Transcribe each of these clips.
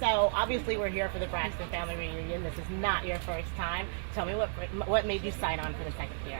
So obviously we're here for the Braxton family reunion. This is not your first time. Tell me what made you sign on for the second year?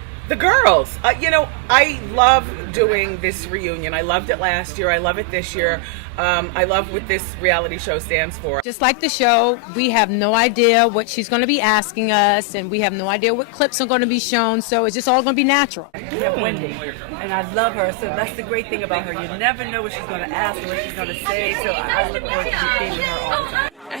The girls. I love doing this reunion. I loved it last year. I love it this year. I love what this reality show stands for. Just like the show, we have no idea what she's going to be asking us, and we have no idea what clips are going to be shown, so it's just all going to be natural. We have Wendy, and I love her, so that's the great thing about her. You never know what she's going to ask or what she's going to say, so I look forward to being with her all the time. I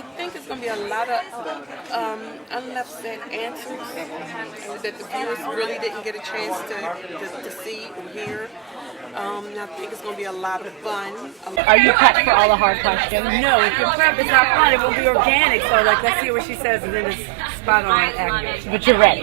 think it's going to be a lot of unleft answers that the viewers really didn't get a chance to see or hear. I think it's going to be a lot of fun. Are you prepped for all the hard questions? No, if you're prepped, it's not fun. It will be organic, so let's see what she says, and then it's spot on accurate. But you're ready?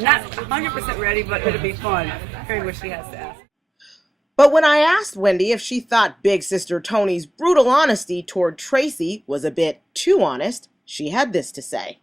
Not 100% ready, but it'll be fun hearing what she has to ask. But when I asked Wendy if she thought Big Sister Tony's brutal honesty toward Tracy was a bit too honest, she had this to say.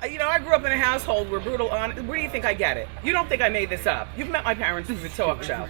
I grew up in a household where brutal honest. Where do you think I get it? You don't think I made this up. You've met my parents through the talk show.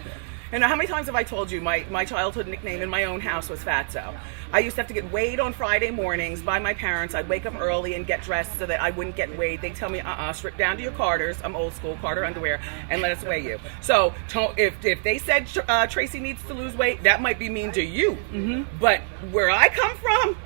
And how many times have I told you my childhood nickname in my own house was Fatso? I used to have to get weighed on Friday mornings by my parents. I'd wake up early and get dressed so that I wouldn't get weighed. They'd tell me, strip down to your Carters. I'm old school, Carter underwear, and let us weigh you. So if they said Tracy needs to lose weight, that might be mean to you. Mm-hmm. But where I come from,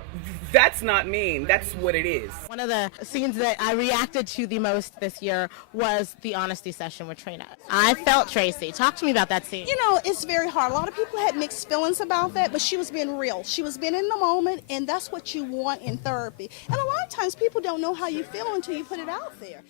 that's not mean. That's what it is. One of the scenes that I reacted to the most this year was the honesty session with Trina. I felt Tracy. Talk to me about that scene. It's very hard. A lot of people had mixed feelings about that, but she was being real. She was being in the moment, and that's what you want in therapy. And a lot of times people don't know how you feel until you put it out there.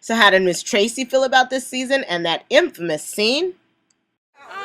So how did Miss Tracy feel about this season and that infamous scene?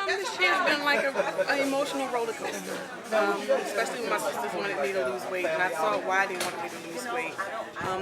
This year's been like an emotional roller coaster, especially when my sisters wanted me to lose weight, and I saw why they wanted me to lose weight.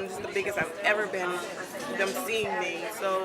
This is the biggest I've ever been, them seeing me. So,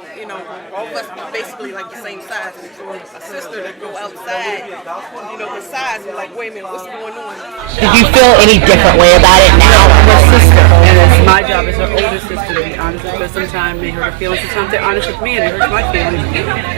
all of us are basically like the same size. And for a sister to go outside, the size, we're like, wait a minute, what's going on? Did you feel any different way about it now? Her sister, and it's my job as her older sister to be honest, because sometimes they hurt her feelings, sometimes they're honest with me and it hurts my feelings.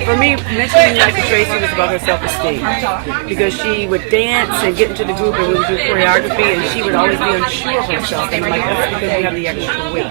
For me, mentioning that to Tracy was about her self-esteem, because she would dance and get into the group and we would do choreography, and she would always be unsure of herself, and I'm like, that's because you have the extra weight.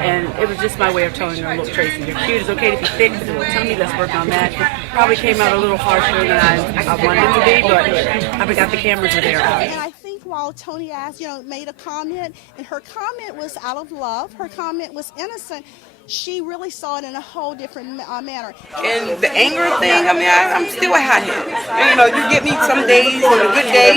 And it was just my way of telling her, look, Tracy, you're cute, it's okay to be thick, but well, tell me, let's work on that. Probably came out a little harsher than I wanted it to be, but I forgot the cameras were there. And I think while Tony asked, made a comment, and her comment was out of love, her comment was innocent, she really saw it in a whole different manner. And the anger thing, I'm still a hothead. You get me some days on a good day,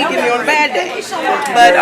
you get me on a bad day. But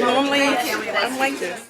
normally, I'm like this.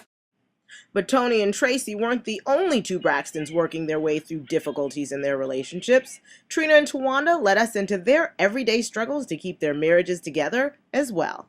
But Tony and Tracy weren't the only two Braxtons working their way through difficulties in their relationships. Trina and Tawanda let us into their everyday struggles to keep their marriages together as well.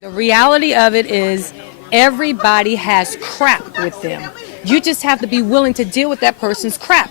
The reality of it is everybody has crap with them. You just have to be willing to deal with that person's crap.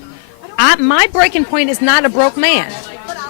My breaking point is not a broke man.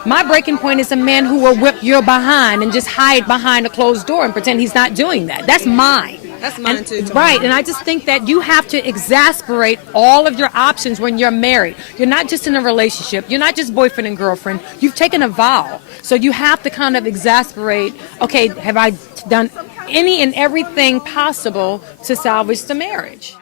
My breaking point is a man who will whip your behind and just hide behind a closed door and pretend he's not doing that. That's mine. That's mine too. Right, and I just think that you have to exasperate all of your options when you're married. You're not just in a relationship. You're not just boyfriend and girlfriend. You've taken a vow. So you have to kind of exasperate, okay, have I done any and everything possible to salvage the marriage?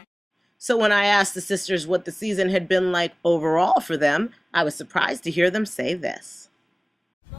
So when I asked the sisters what the season had been like overall for them, I was surprised to hear them say this.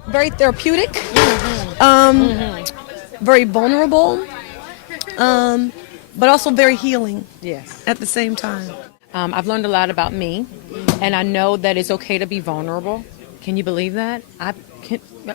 Very therapeutic, very vulnerable, but also very healing. Yes. At the same time. I've learned a lot about me, and I know that it's okay to be vulnerable. Can you believe that?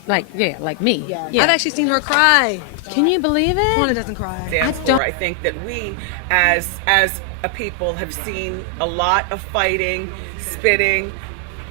Like me. Yeah. I've actually seen her cry. Can you believe it? Tawanda doesn't cry. I think that we, as a people, have seen a lot of fighting, spitting,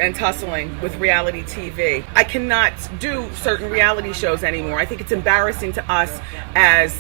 and tussling with reality TV. I cannot do certain reality shows anymore. I think it's embarrassing to us as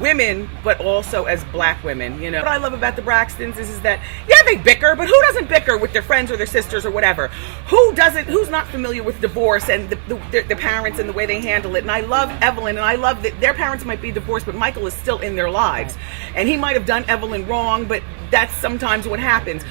women, but also as black women. What I love about the Braxtons is that, they bicker, but who doesn't bicker with their friends or their sisters or whatever? Who's not familiar with divorce and the parents and the way they handle it? And I love Evelyn, and I love that their parents might be divorced, but Michael is still in their lives. And he might have done Evelyn wrong, but that's sometimes what happens.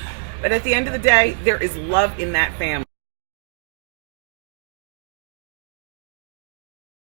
But at the end of the day, there is love in that family.